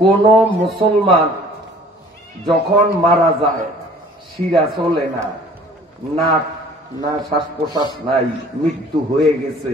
কোন মুসলমান যখন মারা যায়, শিরা চলে না, নাক না, শ্বাস প্রশ্বাস নাই, মৃত্যু হয়ে গেছে,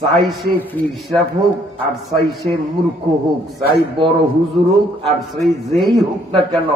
চাই সে পীর সাহেব হোক আর চাই সে মূর্খ হোক, চাই বড় হুজুর হোক আর সেই যেই হোক না কেন,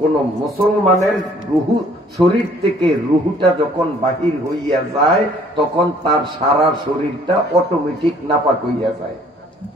কোন মুসলমানের রুহু শরীর থেকে রুহুটা যখন বাহির হইয়া যায় তখন তার সারা শরীরটা অটোমেটিক নাপাক হইয়া যায়।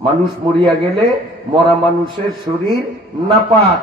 মানুষ মরিয়া গেলে মরা মানুষের শরীর নাপাক,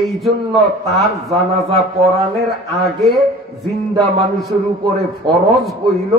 এই জন্য তার জানাজা পড়ানোর আগে জিন্দা মানুষের উপরে ফরজ হইল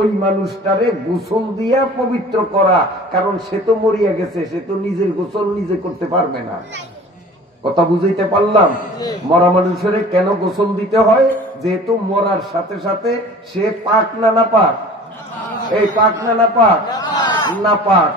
ওই মানুষটারে গোসল দিয়া পবিত্র করা, কারণ সে তো মরিয়া গেছে, সে তো নিজের গোসল নিজে করতে পারবে না। কথা বুঝাইতে পারলাম? মরা মানুষের কেন গোসল দিতে হয়? যেহেতু মরার সাথে সাথে সে পাক না নাপাক? এই পাক না নাপাক? নাপাক।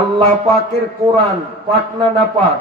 আল্লাহ পাকের কোরআন পাক না নাপাক?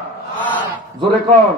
জোরে কোন?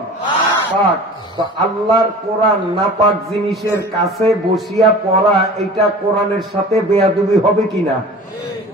পাক। তো আল্লাহর কোরআন নাপাক জিনিসের কাছে বসিয়া পড়া, এটা কোরআনের সাথে বেয়াদবি হবে কিনা?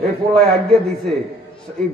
এই পোলায় আগে দিছে, এই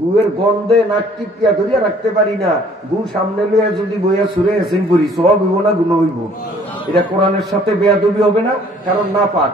গুয়ের গন্ধে নাক টিপিয়া ধরিয়া রাখতে পারি না, গু সামনে লইয়া যদি বইয়া সুরে এসেন পড়ি সব হইব না গুণ হইব, এটা কোরআনের সাথে বেয়াদবি হবে না? কারণ নাপাক।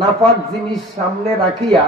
নাপাক জিনিস সামনে রাখিয়া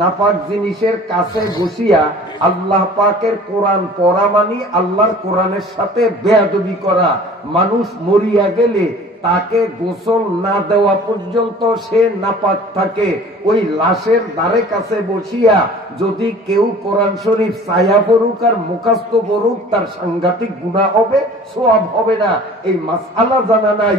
নাপাক জিনিসের কাছে বসিয়া আল্লাহ পাকের কোরআন পড়া মানি আল্লাহর কোরআনের সাথে বেয়াদবি করা। মানুষ মরিয়া গেলে তাকে গোসল না দেওয়া পর্যন্ত সে নাপাক থাকে। ওই লাশের ধারে কাছে বসিয়া যদি কেউ কোরআন শরীফ ছায়া পড়ুক আর মুখস্থ পড়ুক, তার সাংঘাতিক গুনাহ হবে, সওয়াব হবে না। এই মাসআলা জানা নাই,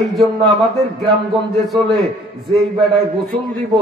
এই জন্য আমাদের গ্রামগঞ্জে চলে যে এই বেড়ায় গোসল দিব,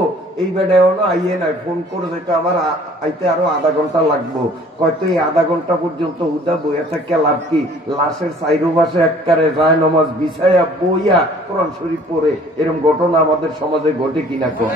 এই বেড়ায় আইয়ে নাই, ফোন করে দেখে আমার আইতে আরো আধা ঘন্টা লাগবো, হয়তো এই আধা ঘন্টা পর্যন্ত হুদা বইয়া থাকে লাভ কি? লাশের চাইরো পাশে এককারে যায় নমাজ বিছাইয়া বইয়া কোরআন শরীফ পড়ে, এরকম ঘটনা আমাদের সমাজে ঘটে কিনা? কম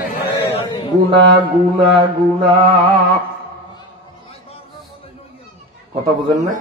গুনা গুনা গুনা। কথা বুঝেন না?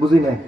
বুঝি নাই।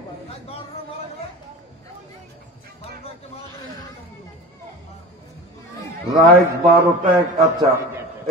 রাত 12টা, আচ্ছা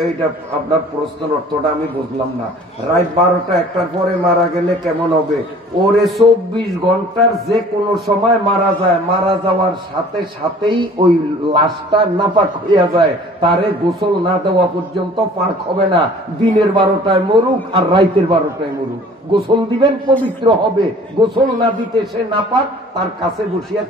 এইটা আপনার প্রশ্নের অর্থটা আমি বুঝলাম না। রাত 12টা 1টার পরে মারা গেলে কেমন হবে? ওরে 24 ঘন্টার যে কোনো সময় মারা যায়, মারা যাওয়ার সাথে সাথেই ওই লাশটা নাপাক হইয়া যায়, তারে গোসল না দেওয়া পর্যন্ত পাক হবে না। দিনের 12টায় মরুক আর রাইতের 12টায় মরুক, গোসল দিবেন পবিত্র হবে। গোসল না দিতে সে নাপাক, তার কাছে বসিয়া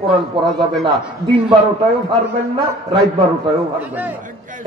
কোরআন পড়া যাবে না। দিন 12টায়ও পারবেন না, রাত 12টায়ও পারবেন না।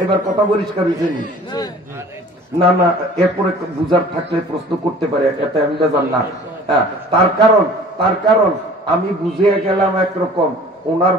এবার কথা পরিষ্কার হয়েছে? না না, এরপরে বুঝার থাকলে প্রশ্ন করতে পারে, এতে আমি বেজান না। তার কারণ আমি বুঝিয়ে গেলাম একরকম, ওনার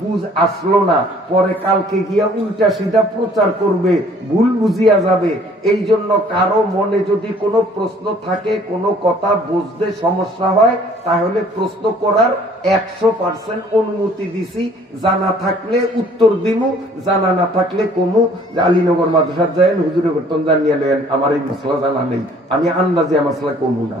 বুঝ আসলো না, পরে কালকে গিয়া উল্টা সিধা প্রচার করবে, ভুল বুঝিয়া যাবে। এই জন্য কারো মনে যদি কোনো প্রশ্ন থাকে, কোনো কথা বুঝতে সমস্যা হয়, তাহলে প্রশ্ন করার 100% অনুমতি দিছি। জানা থাকলে উত্তর দিমু, জানা না থাকলে কমু। আলীনগর মাদ্রাসার যায় হুজুরে করতেন জানিয়ে নেন আমার এই মশলা জানা নেই, আমি আন্দাজে মশলা কমু না।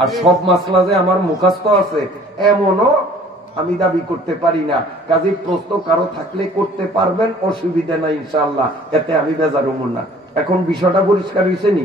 আর সব মশলা যে আমার মুখস্থ আছে এমনও আমি দাবি করতে পারি না। কাজে প্রশ্ন কারো থাকলে করতে পারবেন, অসুবিধা নাই ইনশাআল্লাহ, এতে আমি বেজার হব না। এখন বিষয়টা পরিষ্কার হয়েছে নি?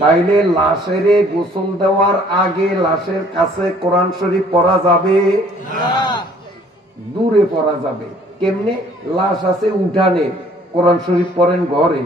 তাইলে লাশের গোসল দেওয়ার আগে লাশের কাছে কোরআন শরীফ পড়া যাবে না, দূরে পড়া যাবে। কেমনে? লাশ আছে উঠানে, কোরআন শরীফ পড়েন ঘরে।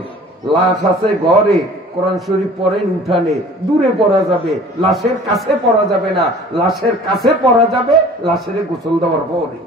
লাশ আছে ঘরে, কোরআন শরীফ পড়েন উঠানে। দূরে পড়া যাবে, লাশের কাছে পড়া যাবে না। লাশের কাছে পড়া যাবে লাশের গোসল দেওয়ার পরে।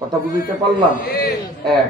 কথা বুঝতে পারলাম? এক।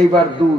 এইবার 2,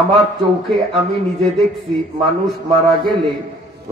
আমার চোখে আমি নিজে দেখছি মানুষ মারা গেলে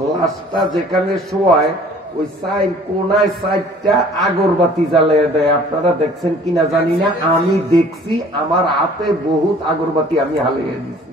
লাশটা যেখানে শোয়ায় ওই সাইড কোনায় 4টা আগরবাতি জ্বালিয়ে দেয়। আপনারা দেখছেন কিনা জানি না, আমি দেখছি, আমার হাতে বহুত আগরবাতি আমি হালিয়ে দিছি।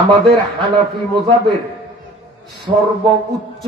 আমাদের হানাফি মাযহাবের সর্বোচ্চ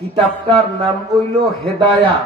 কিতাবটার নাম হইল হেদায়া।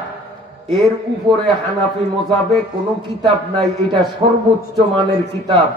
এর উপরে হানাফি মাযহাবে কোনো কিতাব নাই, এটা সর্বোচ্চ মানের কিতাব।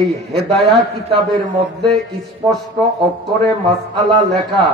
এই হেদায়া কিতাবের মধ্যে স্পষ্ট অক্ষরে মাসআলা লেখা,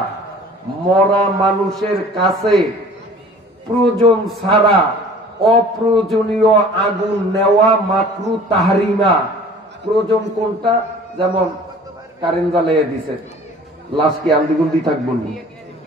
মরা মানুষের কাছে প্রয়োজন ছাড়া অপ্রয়োজনীয় আগুন নেওয়া মাকরু তাহরিমা। প্রয়োজন কোনটা? যেমন কারেন্ট জ্বালিয়ে দিছেন, লাশ কি আন্দিগুন্দি থাকবো নি?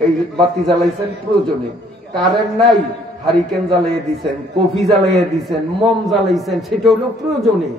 এই বাতি জ্বালাইছেন প্রয়োজনে। কারেন্ট নাই, হারিকেন জ্বালিয়ে দিছেন, কফি জ্বালিয়ে দিছেন, মোম জ্বালাইছেন, সেটা হলো প্রয়োজনে।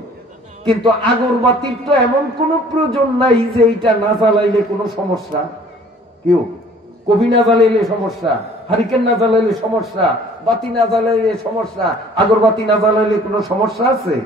কিন্তু আগরবাতির তো এমন কোন প্রয়োজন নাই যে এইটা না জ্বালাইলে কোনো সমস্যা। কেউ কফি না জ্বালাইলে সমস্যা, হারিকেন না জ্বালাইলে সমস্যা, বাতি না জ্বালাইলে সমস্যা, আগরবাতি না জ্বালাইলে কোনো সমস্যা আছে?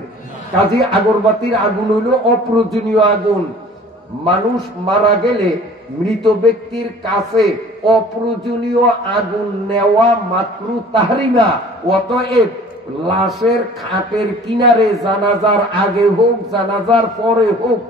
কাজে আগরবাতির আগুন হইল অপ্রয়োজনীয় আগুন। মানুষ মারা গেলে মৃত ব্যক্তির কাছে অপ্রয়োজনীয় আগুন নেওয়া মাকরু তাহরিমা। অতএব লাশের খাটের কিনারে, জানাজার আগে হোক জানাজার পরে হোক,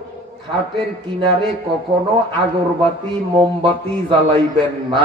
খাটের কিনারে কখনো আগরবাতি মোমবাতি জ্বালাইবেন না।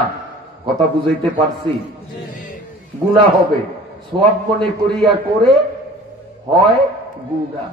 কথা বুঝাইতে পারছি? গুনাহ হবে, সওয়াব মনে করিয়া করে হয় গুনাহ।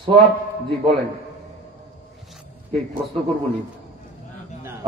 সওয়াব। জি বলেন, এই প্রশ্ন করবো নি?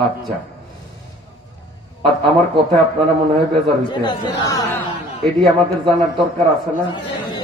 আচ্ছা, আমার কথা আপনারা মনে হয় বেজার হইতে আছে, এটি আমাদের জানার দরকার আছে না?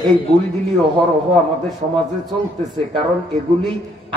এই ভুলগুলি অহরহ আমাদের সমাজে চলতেছে, কারণ এগুলি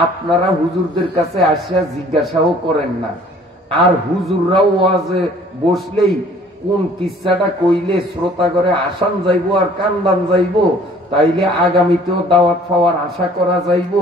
আপনারা হুজুরদের কাছে আসিয়া জিজ্ঞাসাও করেন না। আর হুজুররাও ওয়াজে বসলেই কোন কিচ্ছাটা কইলে শ্রোতা করে আসান যাইব আর কান্দান যাইব, তাইলে আগামীতেও দাওয়াত পাওয়ার আশা করা যাইব।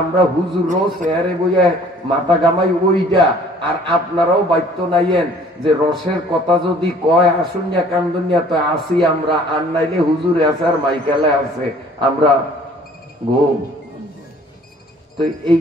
আমরা হুজুররাও চেয়ারে বইয়া মাথা গামাই ওইটা, আর আপনারাও বাধ্য নাইয়েন যে রসের কথা যদি কয় আসুনিয়া কান্দুনিয়া তো আসি আমরা, আর নাইলে হুজুরে আছে আর মাইকেলে আছে, আমরা ঘুম। তো এই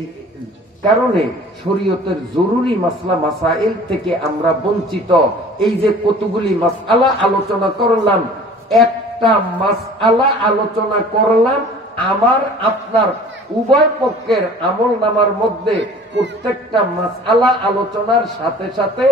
কারণে শরীয়তের জরুরি মাসলা মাসাইল থেকে আমরা বঞ্চিত। এই যে কতগুলি মাসআলা আলোচনা করলাম, একটা মাসআলা আলোচনা করলাম, আমার আপনার উভয় পক্ষের আমল নামার মধ্যে প্রত্যেকটা মাসআলা আলোচনার সাথে সাথে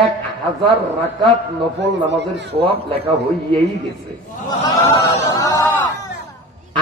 1000 রাকাত নফল নামাজের সওয়াব লেখা হইয়াই গেছে।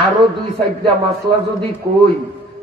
আরো 2-4টা মাসলা যদি কই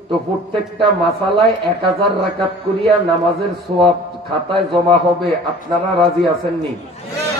তো প্রত্যেকটা মাসালায় 1000 রাকাত করিয়া নামাজের সওয়াব খাতায় জমা হবে। আপনারা রাজি আছেননি?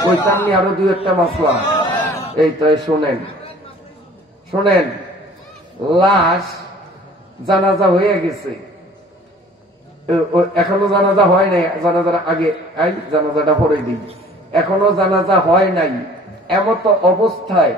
কইতামনি আরো 2-1টা মাসলা? এই তো শোনেন শোনেন, লাশ জানাজা হয়ে গেছে, এখনো জানাজা হয় নাই, জানাজার আগে জানাজাটা পরে দিই, এখনো জানাজা হয় নাই। এমত অবস্থায়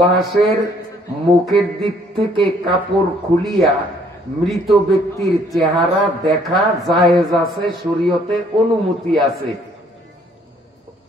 লাশের মুখের দিক থেকে কাপড় খুলিয়া মৃত ব্যক্তির চেহারা দেখা জায়েজ আছে, শরীয়তে অনুমতি আছে।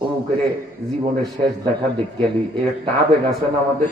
অমুকের জীবনের শেষ দেখা দেখলি, এর একটা আবেগ আছে না আমাদের,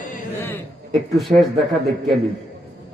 একটু শেষ দেখা দেখলি।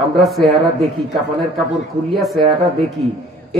আমরা চেহারা দেখি, কাফনের কাপড় খুলিয়া চেহারা দেখি,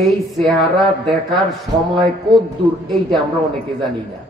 এই চেহারা দেখার সময় কদ্দূর এইটা আমরা অনেকে জানি না।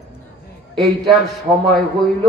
এইটার সময় হইল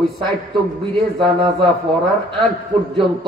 ওই 4 তাকবীরে জানাজা পড়ার আগ পর্যন্ত।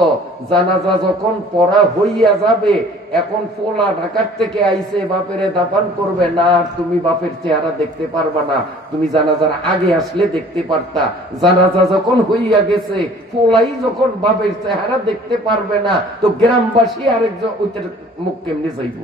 জানাজা যখন পড়া হইয়া যাবে, এখন পোলা ঢাকার থেকে আইসে বাপেরে দাফন করবে না, আর তুমি বাপের চেহারা দেখতে পারবা না, তুমি জানাজার আগে আসলে দেখতে পারতা। জানাজা যখন হইয়া গেছে, পোলাই যখন বাপের চেহারা দেখতে পারবে না, তো গ্রামবাসী আরেকজন ওইটার মুখ কেমনে যাইব?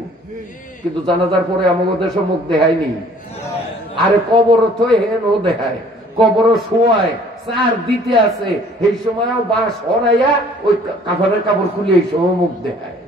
কিন্তু জানাজার পরে আমাদের দেশে মুখ দেখায়নি। আরে কবর তো হেনও দেখায়, কবর শোয়ায়, চার দিতে আছে, এই সময়ও বাস হরাইয়া ওই কাফনের কাপড় খুলে এই সময় মুখ দেখায়।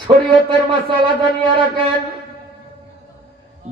শরীয়তের মাসালা জানিয়ে রাখেন,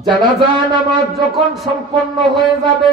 জানাজা নামাজ যখন সম্পন্ন হয়ে যাবে,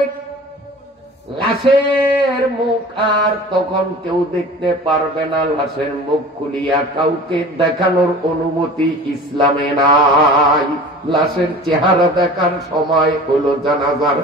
লাশের মুখ আর তখন কেউ দেখতে পারবে না। লাশের মুখ খুলিয়া কাউকে দেখানোর অনুমতি ইসলামে নাই। লাশের চেহারা দেখার সময় হলো জানাজার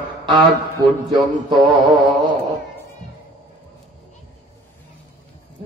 আগ পর্যন্ত।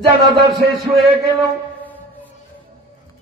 জানাজা শেষ হয়ে গেল,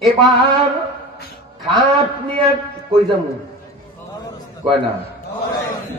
এবার খাট নিয়ে কই যাবো? কয় না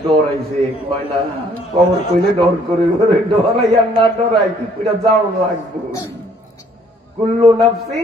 ডরাইছে, কয় না কবর কইলে ডর করে, ডরাই আর না ডরাই এটা যাও লাগবো। কুল্লু নাফসি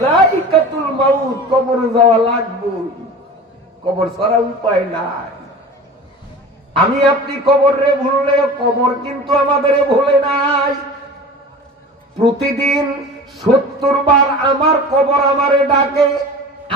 যায়িকাতুল মাউত, কবরে যাওয়া লাগবো, কবর ছাড়া উপায় নাই। আমি আপনি কবরে ভুললে কবর কিন্তু আমাদের ভুলে নাই। প্রতিদিন 70 বার আমার কবর আমারে ডাকে,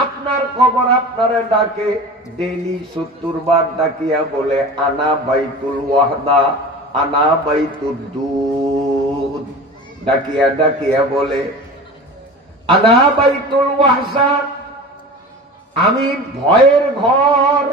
আপনার কবর আপনারে ডাকে। ডেইলি 70 বার ডাকিয়া বলে, আনা বাইতুল ওয়াহদা, আনা বাইতুদ দুদ। ডাকিয়া ডাকিয়া বলে, আনা বাইতুল ওয়াহশা, আমি ভয়ের ঘর।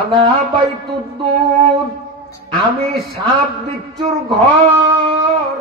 আনা বাইতুদ্দুদ, আমি সাপ বিচ্ছুর ঘর।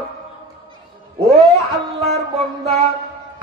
ও আল্লাহর বান্দা,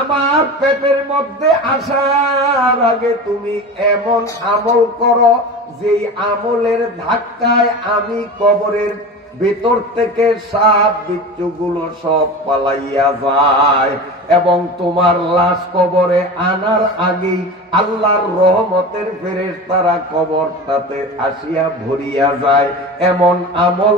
আমার পেটের মধ্যে আসার আগে তুমি এমন আমল করো যেই আমলের ধাক্কায় আমি কবরের ভেতর থেকে সাপ বিচ্ছুগুলো সব পালাইয়া যায়, এবং তোমার লাশ কবরে আনার আগেই আল্লাহর রহমতের ফেরেশতারা কবরটাতে আসিয়া ভরিয়া যায়। এমন আমল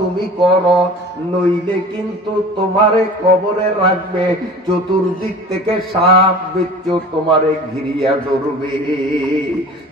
তুমি করো, নইলে কিন্তু তোমারে কবরে রাখবে, চতুর্দিক থেকে সাপ বিচ্ছু তোমারে ঘিরিয়া ধরবে।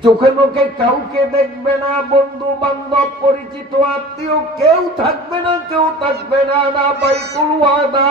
চোখে মুখে কাউকে দেখবে না, বন্ধু বান্ধব পরিচিত আত্মীয় কেউ থাকবে না, কেউ থাকবে না। আনা বাইতুল ওয়াদা,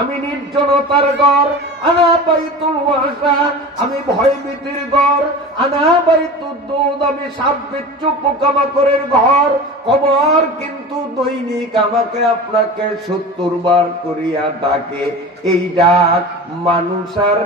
আমি নির্জনতার ঘর। আনা বাইতুল ওয়াহশা, আমি ভয়ভীতির ঘর। আনা বাইতুদ্দুদ, আমি সাপ বিচ্ছু পোকামাকড়ের ঘর। কবর কিন্তু দৈনিক আমাকে আপনাকে 70 বার করিয়া ডাকে। এই ডাক মানুষ আর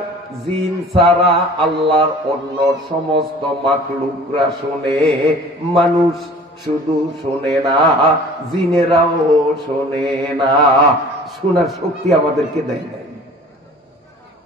জিন ছাড়া আল্লাহর অন্য সমস্ত মাখলুকরা শোনে। মানুষ শুধু শোনে না, জিনেরাও শোনে না। শোনার শক্তি আমাদেরকে দেয় নাই।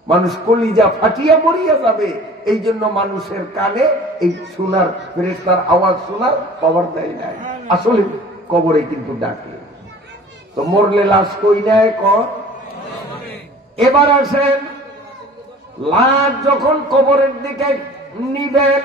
মানুষ কলিজা ফাটিয়া মরিয়া যাবে, এই জন্য মানুষের কানে এই শোনার ফেরেশতার আওয়াজ শোনার পাওয়ার দেয় নাই। আসলে কবরে কিন্তু ডাকে। তো মরলে লাশ কই নেয় কর। এবার আসেন, লাশ যখন কবরের দিকে নিবেন,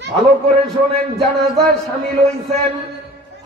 ভালো করে শোনেন, জানাজায় শামিল হইছেন।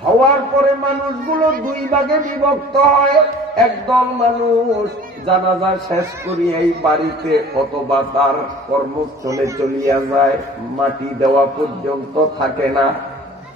হওয়ার পরে মানুষগুলো 2 ভাগে বিভক্ত হয়। একদল মানুষ জানাজা শেষ করিয়াই বাড়িতে অথবা তার কর্মস্থলে চলিয়া যায়, মাটি দেওয়া পর্যন্ত থাকে না।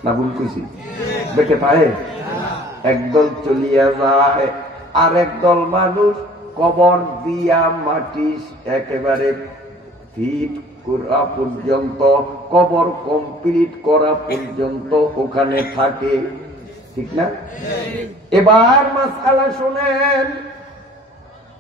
না ভুল কইছি? দেখে পায়। একদল চলিয়া যায়, আর একদল মানুষ কবর দিয়া মাটি একেবারে ফিট করা পর্যন্ত, কবর কমপ্লিট করা পর্যন্ত ওখানে থাকে। ঠিক না? এবার মাসআলা শুনেন,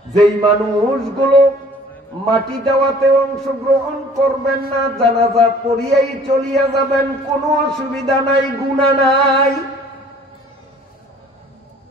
যেই মানুষগুলো মাটি দেওয়াতে অংশগ্রহণ করবেন না, জানাজা পড়িয়াই চলিয়া যাবেন, কোনো অসুবিধা নাই, গুনাহ নাই।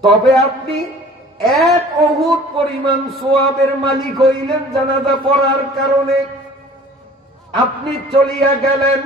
তবে আপনি 1 উহুদ পরিমাণ সওয়াবের মালিক হইলেন জানাজা পড়ার কারণে। আপনি চলিয়া গেলেন,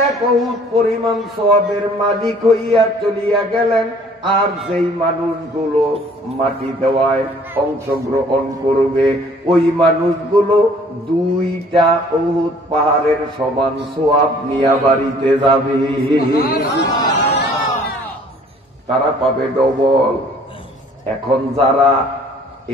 1 উহুদ পরিমাণ সওয়াবের মালিক হইয়া চলিয়া গেলেন। আর যেই মানুষগুলো মাটি দেওয়ায় অংশগ্রহণ করবে, ওই মানুষগুলো 2টা উহুদ পাহাড়ের সমান সওয়াব নিয়া বাড়িতে যাবে। তারা পাবে ডবল। এখন যারা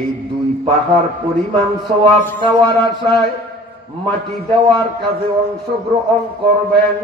এই 2 পাহাড় পরিমাণ সওয়াব পাওয়ার আশায় মাটি দেওয়ার কাজে অংশগ্রহণ করবেন,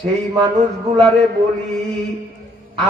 সেই মানুষগুলারে বলি,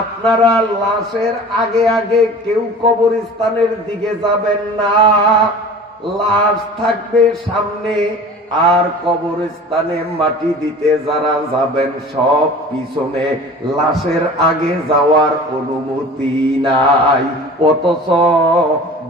আপনারা লাশের আগে আগে কেউ কবরস্থানের দিকে যাবেন না। লাশ থাকবে সামনে, আর কবরস্থানে মাটি দিতে যারা যাবেন সব পিছনে। লাশের আগে যাওয়ার অনুমতি নাই। অথচ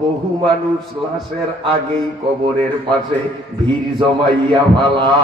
বহু মানুষ লাশের আগেই কবরের পাশে ভিড় জমাইয়া ফালা।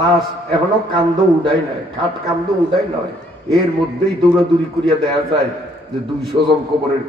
লাশ এখনো কান্দ উঠাই নয়, খাট কান্দ উঠাই নয়, এর মধ্যেই দৌড়াদৌড়ি করিয়া দেখা যায় যে 200 জন কবরের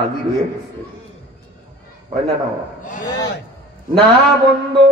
হাজির হয়ে গেছে। হয় না? না বন্ধু,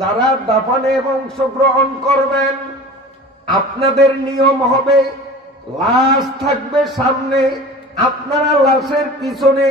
যারা দাফনে অংশগ্রহণ করবেন, আপনাদের নিয়ম হবে লাশ থাকবে সামনে, আপনারা লাশের পিছনে,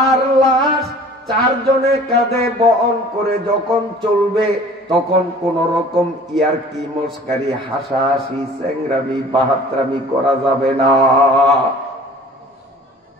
আর লাশ 4 জনে কাঁধে বহন করে যখন চলবে, তখন কোন রকম ইয়ারকি মস্কারি হাসাহাসি চ্যাংরামি বাহাত্রামি করা যাবে না।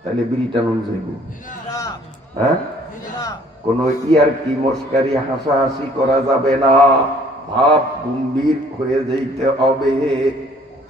তাহলে বিড়িটা নুন যাইব। হ্যাঁ, কোন ইয়ারকি মস্কারি হাসাহাসি করা যাবে না। ভাব গম্ভীর হয়ে যাইতে হবে।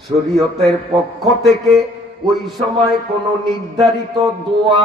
শরীয়তের পক্ষ থেকে ওই সময় কোন নির্ধারিত দোয়া,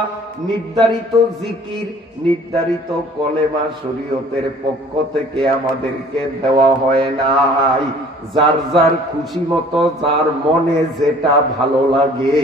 নির্ধারিত জিকির, নির্ধারিত কলেমা শরীয়তের পক্ষ থেকে আমাদেরকে দেওয়া হয় নাই। যার যার খুশি মতো, যার মনে যেটা ভালো লাগে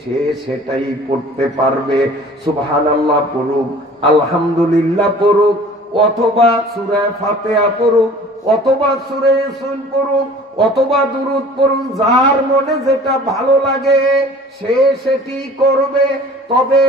সে সেটাই পড়তে পারবে। সুবহানাল্লাহ পড়ুক, আলহামদুলিল্লাহ পড়ুক, অথবা সূরা ফাতিহা পড়ুক, অথবা সূরা ইয়াসিন পড়ুক, অথবা দুরূদ পড়ুন। যার মনে যেটা ভালো লাগে সে সেটি করবে। তবে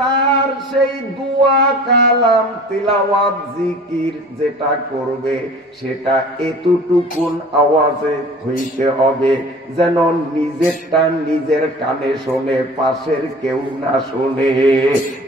তার সেই দোয়া, কালাম, তিলাওয়াত, জিকির যেটা করবে সেটা এতটুকুন আওয়াজে হইতে হবে যেন নিজেরটা নিজের কানে শোনে, পাশের কেউ না শোনে।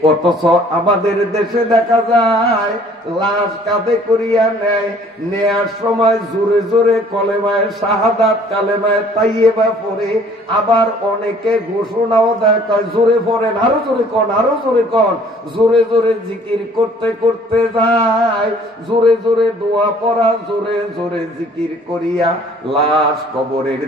অথচ আমাদের দেশে দেখা যায় লাশ কাঁধে করিয়া নেয়, নেয়ার সময় জোরে জোরে কলেমায়ে শাহাদাত, কালেমায়ে তাইয়্যিবা পড়ে, আবার অনেকে ঘোষণাও দেয় জোরে পড়েন, আরো জোরে কন, আরো জোরে কন। জোরে জোরে জিকির করতে করতে যায়, জোরে জোরে দোয়া পড়া, জোরে জোরে জিকির করিয়া লাশ কবরের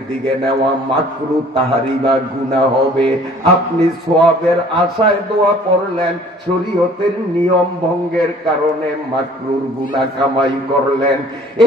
দিকে নেওয়া মাকরুহ, তাহরিমা, গুনাহ হবে। আপনি সওয়াবের আশায় দোয়া পড়লেন, শরীয়তের নিয়ম ভঙ্গের কারণে মাকরুহ, গুনাহ কামাই করলেন।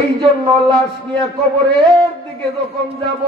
এই জন্য লাশ নিয়ে কবরের দিকে যখন যাব,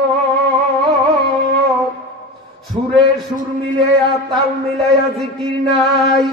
সুরে সুর মিলাইয়া, তাল মিলাইয়া জিকির নাই,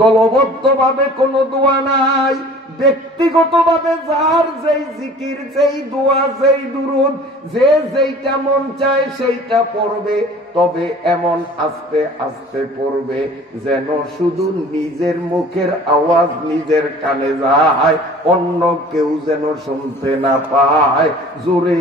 দলবদ্ধ ভাবে কোন দোয়া নাই, ব্যক্তিগত ভাবে যার যেই জিকির, যেই দোয়া, যেই দুরূদ, যে যেইটা মন চায় সেইটা পড়বে। তবে এমন আস্তে আস্তে পড়বে যেন শুধু নিজের মুখের আওয়াজ নিজের কানে যায়, অন্য কেউ যেন শুনতে না পায়। জোরে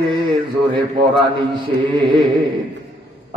জোরে পড়া নিষেধ।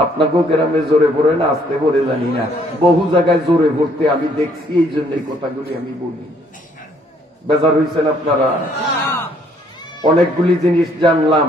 আপনাকেও গ্রামে জোরে পড়ে না আস্তে পড়ে জানি না, বহু জায়গায় জোরে পড়তে আমি দেখছি। এই জন্য এই কথাগুলি আমি বলি। বেজার হয়েছেন আপনারা? অনেকগুলি জিনিস জানলাম,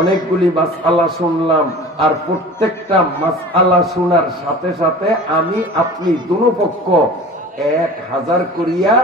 অনেকগুলি মাসআলা শুনলাম, আর প্রত্যেকটা মাসআলা শোনার সাথে সাথে আমি আপনি দুনো পক্ষ 1000 করিয়া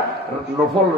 নফল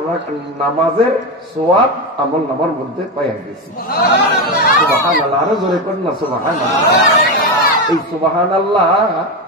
নামাজের সওয়াব আমল নামার মধ্যে পাইয়া গেছি। সুবহানাল্লাহ, আরো জোরে করেন না সুবহানাল্লাহ। এই সুবহানাল্লাহ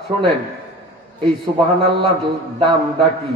শোনেন, এই সুবহানাল্লাহ দামটা কি?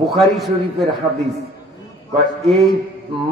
বুখারী শরীফের হাদিস, এই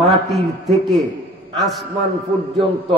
মাটির থেকে আসমান পর্যন্ত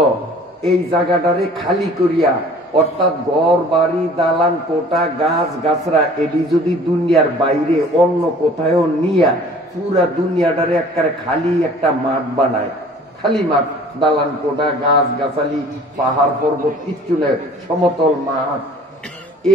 এই জায়গাটারে খালি করিয়া, অর্থাৎ ঘর বাড়ি, দালান কোটা, গাছ গাছরা, এটি যদি দুনিয়ার বাইরে অন্য কোথাও নিয়া পুরা দুনিয়াটারে একবারে খালি একটা মাঠ বানায়, খালি মাঠ, দালান কোটা, গাছ গাছালি, পাহাড় পর্বত কিচ্ছু নেই, সমতল মাঠ।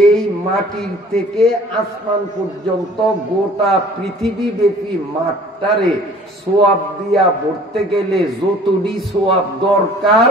এই মাটির থেকে আসমান পর্যন্ত গোটা পৃথিবী ব্যাপী মাঠটারে সোয়াব দিয়া ভরতে গেলে যতটি সোয়াব দরকার,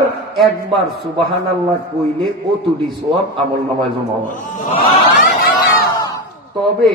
একবার সুবহানাল্লাহ কইলে অতটি সোয়াব আমলনামায় জমা হয়। তবে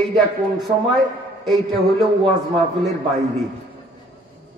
এইটা কোন সময়? এইটা হইল ওয়াজ মাহফিলের বাইরে।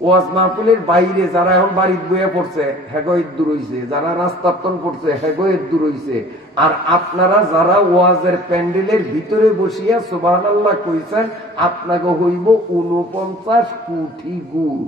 ওয়াজ মাহফিলের বাইরে যারা এখন বাড়িতে বইয়া পড়ছে হেগো দূর হইছে, যারা রাস্তাতন পড়ছে হেগো দূর হইছে, আর আপনারা যারা ওয়াজের প্যান্ডেলের ভিতরে বসিয়া সুবহানাল্লাহ কইছেন, আপনাকে হইব 49 কোটি গুণ।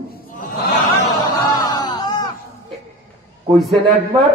কইছেন একবার,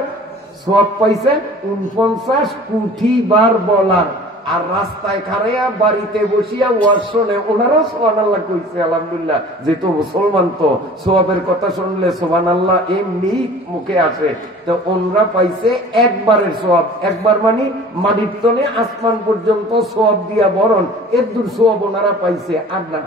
সওয়াব পাইছেন 49 কোটি বার বলার। আর রাস্তায় খারাইয়া বাড়িতে বসিয়া ওয়াজ শোনে, ওনারাও সুবহানাল্লাহ কইছে আলহামদুলিল্লাহ। যেহেতু মুসলমান তো সওয়াবের কথা শুনলে সুবহানাল্লাহ এমনি মুখে আসে, তো ওনরা পাইছে একবারের সওয়াব। একবার মানে মাটির তলে আসমান পর্যন্ত সওয়াব দিয়া বরণ, এর দূর সওয়াব ওনারা পাইছে। আর না,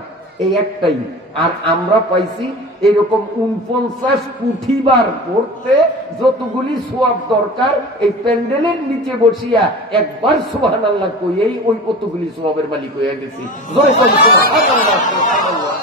এই একটাই। আর আমরা পাইছি এরকম 49 কোটি বার পড়তে যতগুলি সওয়াব দরকার, এই প্যান্ডেলের নিচে বসিয়া একবার সুবহানাল্লাহ কইয়েই ওই কতগুলি সওয়াবের মালিক হয়ে গেছি। জয় সুবহানাল্লাহ, সুবহানাল্লাহ,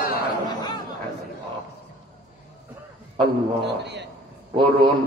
আল্লাহ পড়ুন।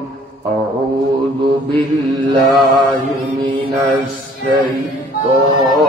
আউযু বিল্লাহি মিনাশ শাইতানির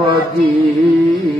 রাজীম।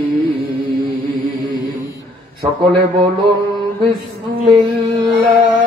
সকলে বলুন বিসমিল্লাহ।